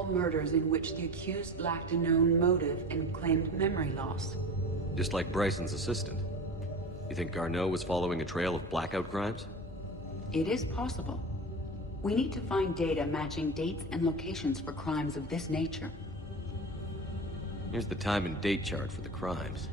all murders in which the accused lacked a known motive and claimed memory loss. Just like Bryson's assistant. You think Garneau was following a trail of blackout crimes? It is possible. We need to find data matching dates and locations for crimes of this nature. Here's the time and date chart for the crimes.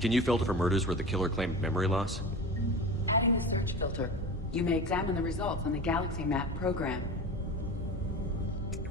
Can you filter for murders where the killer claimed memory loss? Adding the search filter, you may examine the results on the Galaxy Map program.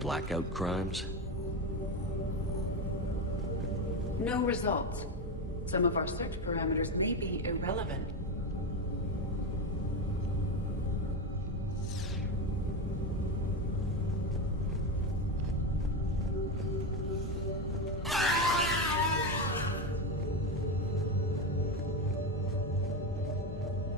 Blackout crimes? No results. Some of our search parameters may be irrelevant.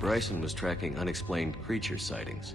Bryson was tracking unexplained creature sightings.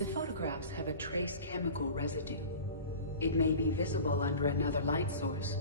The photographs have a trace chemical residue. It may be visible under another light source.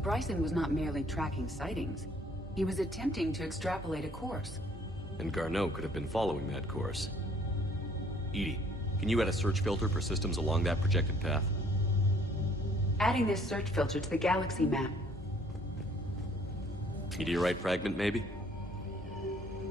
Bryson was not merely tracking sightings. He was attempting to extrapolate a course. And Garneau could have been following that course. Edie, can you add a search filter for systems along that projected path? Adding this search filter to the Galaxy Map. Meteorite fragment, maybe?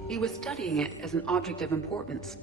He was studying it as an object of importance.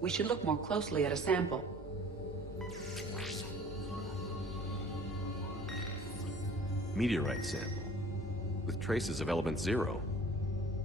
We should look more closely at a sample. Meteorite sample. With traces of element 0.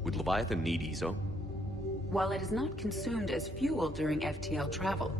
Would Leviathan need EZO? While it is not consumed as fuel during FTL travel,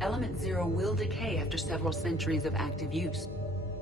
element 0 will decay after several centuries of active use.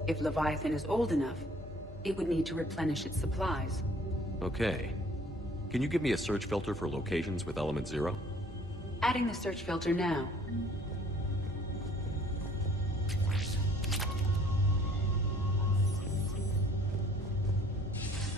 If Leviathan is old enough, it would need to replenish its supplies. Okay. Can you give me a search filter for locations with element 0? Adding the search filter now.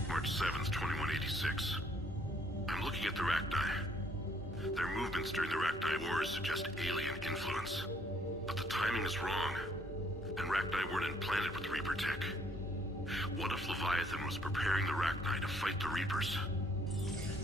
March 7th, 2186. I'm looking at the Rachni. Their movements during the Rachni Wars suggest alien influence. But the timing is wrong. And Rachni weren't implanted with Reaper tech. What if Leviathan was preparing the Rachni to fight the Reapers?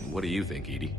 What do you think, Edie?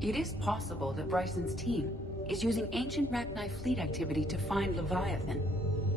It is possible that Bryson's team is using ancient Rachni fleet activity to find Leviathan.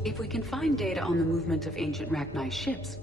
If we can find data on the movement of ancient Rachni ships,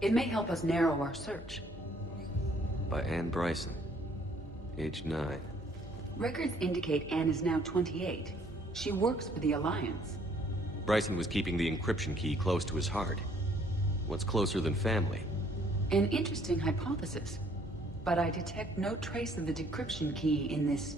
it may help us narrow our search. By Anne Bryson. Age 9. Records indicate Anne is now 28. She works for the Alliance. Bryson was keeping the encryption key close to his heart. What's closer than family? An interesting hypothesis. But I detect no trace of the decryption key in this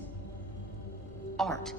art.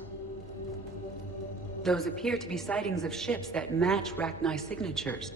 Those appear to be sightings of ships that match Rachni signatures.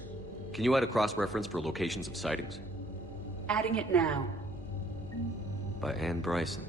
Can you add a cross-reference for locations of sightings? Adding it now. By Anne Bryson.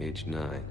Age 9.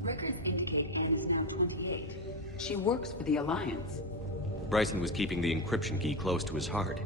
Records indicate Anne is now 28. She works for the Alliance. Bryson was keeping the encryption key close to his heart.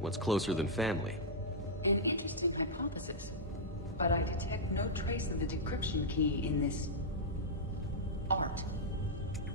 What's closer than family? An interesting hypothesis. But I detect no trace of the decryption key in this art.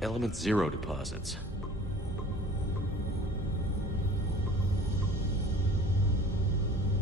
Element 0 deposits.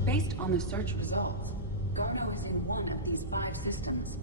Based on the search results, Garneau is in one of these 5 systems.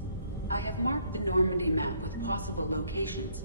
I have marked the Normandy map with possible locations.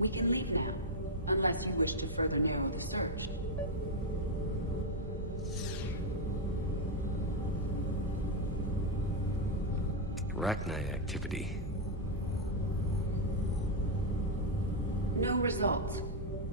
We can leave them, unless you wish to further narrow the search. Rachni activity. No results.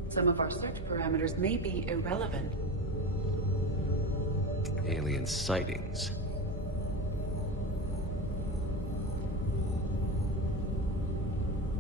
Some of our search parameters may be irrelevant. Alien sightings.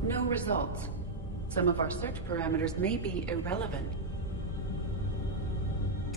No results. Some of our search parameters may be irrelevant.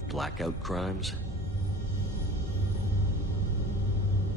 Blackout crimes?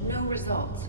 No results.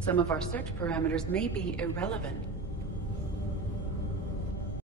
Some of our search parameters may be irrelevant.